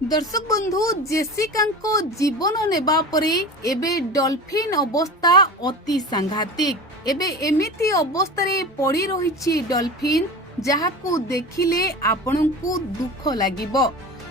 दर्शक बंधु जेसिका जीवन नेबा परे एबे डॉल्फिन अवस्था अति सांघातिक। एबे एमिति अवस्था रे पड़ी रही डॉल्फिन जहाकू देखिले आपनकू दुख लागिबो।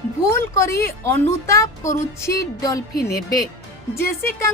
भूल करी अनुताप करुछि डॉल्फिन। एबे जेसिका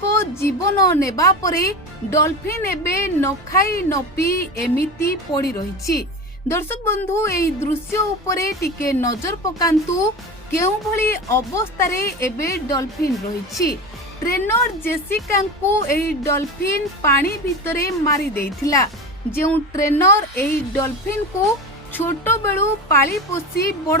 जीवन नेबा परे डॉल्फिन एबे न खाई न पी एमिति पड़ी रही। दर्शक बंधु एई दृश्य उपरे टिके नजर पकांतु केउ भली अवस्था रे एबे डॉल्फिन रही। ट्रेनर जेसिका को एई डॉल्फिन पानी भितरे मारी देइथिला। जेउ ट्रेनर एई डॉल्फिन को छोट बेलू पाली पोसी बड़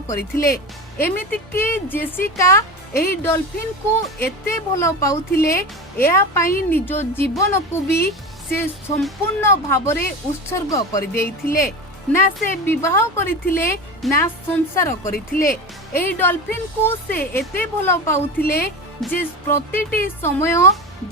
करथिले। एमिति कि जेसिका एई डॉल्फिन को एते भलो पाउथिले एहा पई निज जीवन को भी से संपूर्ण भावरे उत्सर्ग कर देइथिले। ना से विवाह करिथिले ना संसार करिथिले। एई डॉल्फिन को से एते भलो पाउथिले जे प्रतिटी समय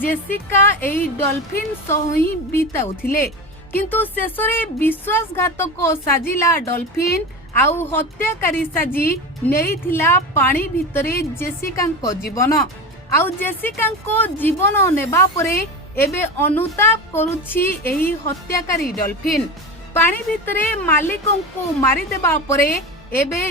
जेसिका एई डॉल्फिन सह ही बिताउथिले। किंतु शेषरे विश्वासघातक साजिला डॉल्फिन आउ हत्याकारी साजी नेइथिला पानी भितरे जेसिका जीवन। आउ जेसिका जीवन नेबा परे एबे अनुताप करुछि एही हत्याकारी डॉल्फिन। पानी भितरे मालिकों को मारी देबा परे एबे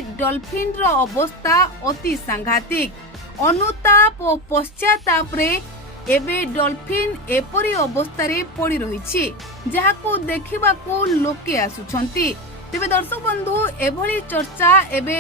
डॉल्फिन रो अवस्था अति सांघातिक। अनुताप और पश्चाताप रे एबे डॉल्फिन एपरी अवस्था रे पड़ी रही जहाको देखिबा को लोके आसुछंती। तेबे दर्शक बंधु एभली चर्चा एबे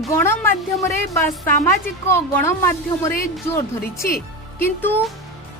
गणमाध्यम रे बा सामाजिक गणमाध्यम रे जोर धरिछि। किंतु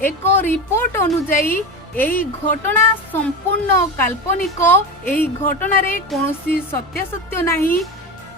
एक रिपोर्ट अनुसार एही घटना संपूर्ण काल्पनिक। एही घटना रे कोनोसी सत्यासत्य नाही।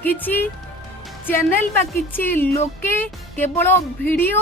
किछि चैनल बा किछि लोके केवल वीडियो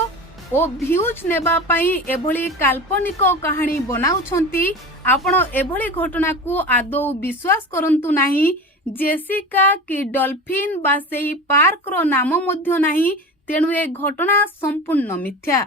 ओ व्यूज नेबा पई एभली काल्पनिक कहानी बनाउछंती। आपण एभली घटना को आदौ विश्वास करंतु नाही। जेसिका कि डॉल्फिन बा सेही पार्क रो नाम मध्य नाही। तेणु ए घटना संपूर्ण मिथ्या।